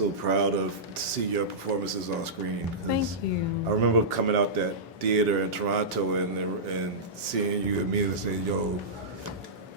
always so proud to see your performances on screen. Thank you. I remember coming out that theater in Toronto and seeing you immediately say, "Yo,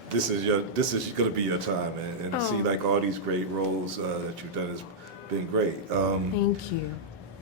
this is going to be your time," and to see like all these great roles that you've done has been great. Thank you.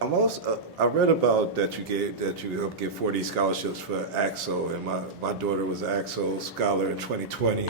I read about that you helped get 40 scholarships for AXO, and my daughter was an AXO scholar in 2020. And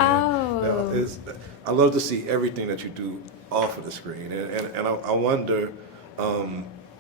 I love to see everything that you do off of the screen, and I wonder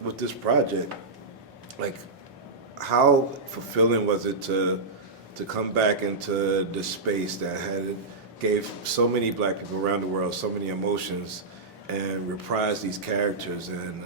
with this project, like how fulfilling was it to come back into this space that gave so many Black people around the world so many emotions, and reprise these characters and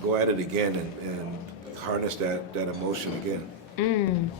go at it again and harness that emotion again.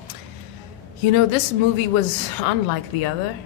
This movie was unlike the other.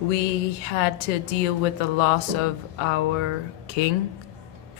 We had to deal with the loss of our king,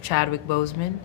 Chadwick Boseman,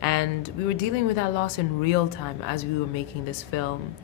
and we were dealing with that loss in real time as we were making this film.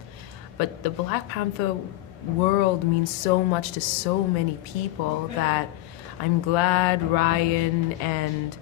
But the Black Panther world means so much to so many people that I'm glad Ryan and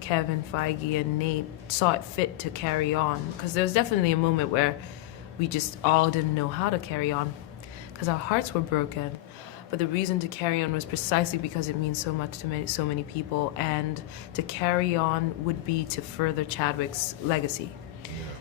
Kevin Feige and Nate saw it fit to carry on, because there was definitely a moment where we just all didn't know how to carry on because our hearts were broken. But the reason to carry on was precisely because it means so much to so many people, and to carry on would be to further Chadwick's legacy.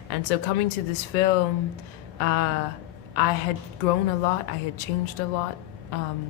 And so coming to this film, I had grown a lot, I had changed a lot,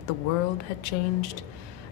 the world had changed,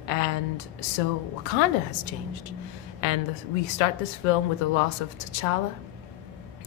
and so Wakanda has changed. And we start this film with the loss of T'Challa,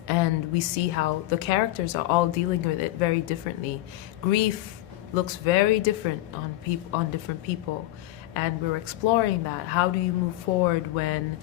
and we see how the characters are all dealing with it very differently. Grief looks very different on different people, and we're exploring that. How do you move forward when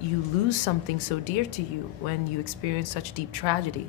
you lose something so dear to you, when you experience such deep tragedy?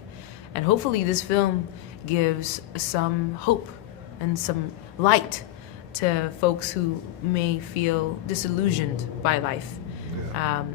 And hopefully this film gives some hope and some light to folks who may feel disillusioned by life,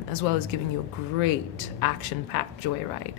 as well as giving you a great action-packed joyride.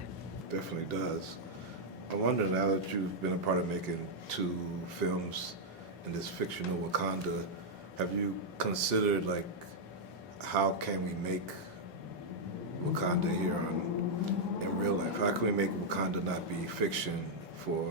Definitely does. I wonder, now that you've been a part of making 2 films in this fictional Wakanda, have you considered, like, how can we make Wakanda here in real life? How can we make Wakanda not be fiction for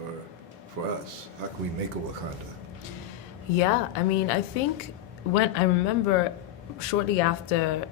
us? How can we make a Wakanda? Yeah, I mean, I think when I remember shortly after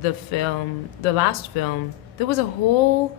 the last film, there was a whole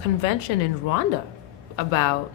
convention in Rwanda about,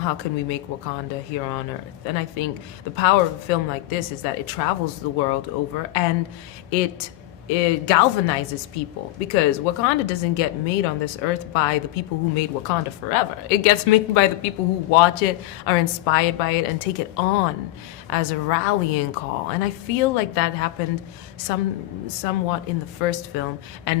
how can we make Wakanda here on Earth? And I think the power of a film like this is that it travels the world over, and it galvanizes people, because Wakanda doesn't get made on this earth by the people who made Wakanda forever. It gets made by the people who watch it, are inspired by it, and take it on as a rallying call. And I feel like that happened somewhat in the first film, and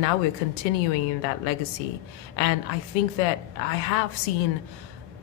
now we're continuing in that legacy. And I think that I have seen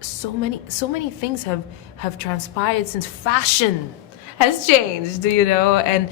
so many things have transpired since fashion has changed, and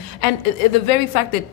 the very fact that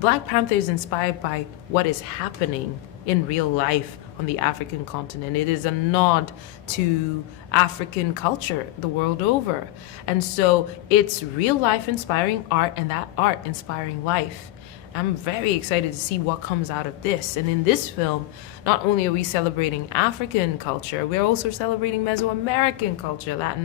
Black Panther is inspired by what is happening in real life on the African continent. It is a nod to African culture the world over. And so it's real life inspiring art, and that art inspiring life. I'm very excited to see what comes out of this. And in this film, not only are we celebrating African culture, we're also celebrating Mesoamerican culture, Latin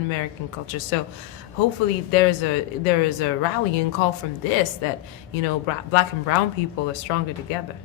American culture. So hopefully there is a rallying call from this that, Black and brown people are stronger together.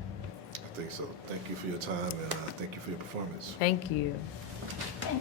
I think so. Thank you for your time, and thank you for your performance. Thank you.